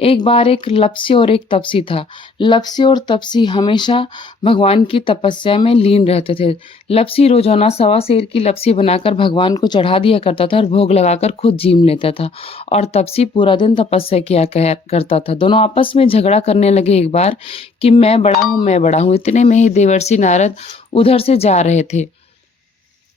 एक बार एक लप्सी और एक तपसी था। लप्सी और तपसी हमेशा भगवान की तपस्या में लीन रहते थे। लप्सी रोजाना सवा सेर की लपसी बनाकर भगवान को चढ़ा दिया करता था और भोग लगाकर खुद जीम लेता था, और तपसी पूरा दिन तपस्या किया करता था। दोनों आपस में झगड़ा करने लगे एक बार कि मैं बड़ा हूँ, मैं बड़ा हूँ। इतने में ही देवर्षि नारद उधर से जा रहे थे।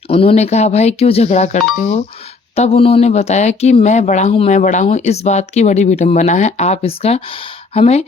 उन्होंने कहा, भाई क्यों झगड़ा करते हो? तब उन्होंने बताया कि मैं बड़ा हूँ, मैं बड़ा हूँ, इस बात की बड़ी विडंबना है, आप इसका हमें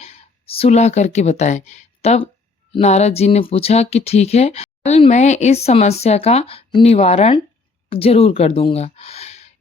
सुलह करके बताएं। तब नारद जी ने पूछा कि ठीक है, कल मैं इस समस्या का निवारण जरूर कर दूंगा।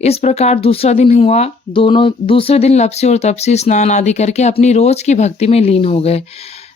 इस प्रकार दूसरा दिन हुआ। दोनों दूसरे दिन लपसी और तपसी स्नान आदि करके अपनी रोज की भक्ति में लीन हो गए।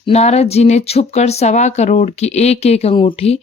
नारद जी ने छुपकर 1.25 करोड़ की एक एक अंगूठी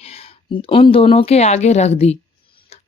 उन दोनों के आगे रख दी।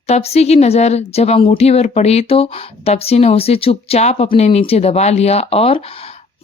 तपसी की नजर जब अंगूठी पर पड़ी तो तपसी ने उसे चुपचाप अपने नीचे दबा लिया और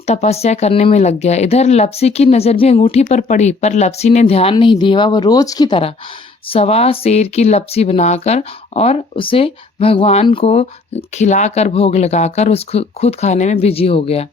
तपस्या करने में लग गया। इधर लपसी की नजर भी अंगूठी पर पड़ी, पर लपसी ने ध्यान नहीं दिया। वह रोज की तरह 1.25 सेर की लपसी बनाकर और उसे भगवान को खिलाकर भोग लगाकर उस खुद खाने में बिजी हो गया।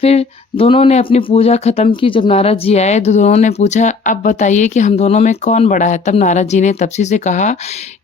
फिर दोनों ने अपनी पूजा खत्म की। जब नारद जी आए तो दोनों ने पूछा, अब बताइए कि हम दोनों में कौन बड़ा है? तब नारद जी ने तपसी से कहा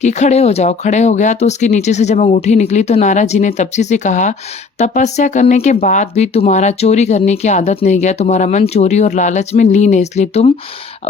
कि खड़े हो जाओ। खड़े हो गया तो उसके नीचे से जब अंगूठी निकली तो नारद जी ने तपसी से कहा, तपस्या करने के बाद भी तुम्हारा चोरी करने की आदत नहीं गया। तुम्हारा मन चोरी और लालच में लीन है, इसलिए तुम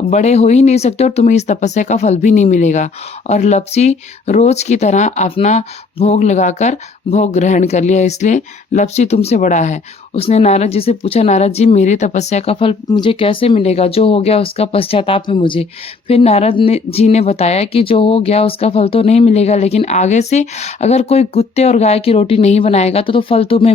बड़े हो ही नहीं सकते और तुम्हें इस तपस्या का फल भी नहीं मिलेगा। और लपसी रोज की तरह अपना भोग लगाकर भोग ग्रहण कर लिया, इसलिए लपसी तुमसे बड़ा है। उसने नारद जी से पूछा, नारद जी मेरी तपस्या का फल मुझे कैसे मिलेगा? जो हो गया उसका पश्चाताप है मुझे। फिर नारद जी ने बताया कि जो हो गया उसका फल तो नहीं मिलेगा, लेकिन आगे से अगर कोई कुत्ते और गाय की रोटी नहीं बनाएगा तो फल तुम्हें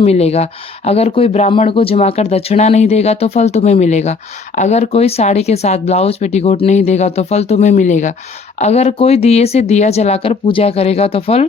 मिलेगा। अगर कोई ब्राह्मण को जमाकर दक्षिणा नहीं देगा तो फल तुम्हें मिलेगा। अगर कोई साड़ी के साथ ब्लाउज पेटीकोट नहीं देगा तो फल तुम्हें मिलेगा। अगर कोई दिए से दिया जलाकर पूजा करेगा तो फल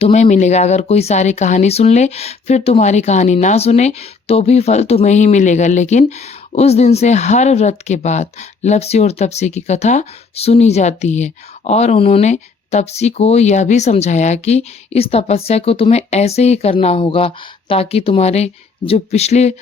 तुम्हें मिलेगा। अगर कोई सारी कहानी सुन ले फिर तुम्हारी कहानी ना सुने तो भी फल तुम्हें ही मिलेगा। लेकिन उस दिन से हर व्रत के बाद लपसी और तपसी की कथा सुनी जाती है, और उन्होंने तपसी को यह भी समझाया कि इस तपस्या को तुम्हें ऐसे ही करना होगा ताकि तुम्हारे जो पिछले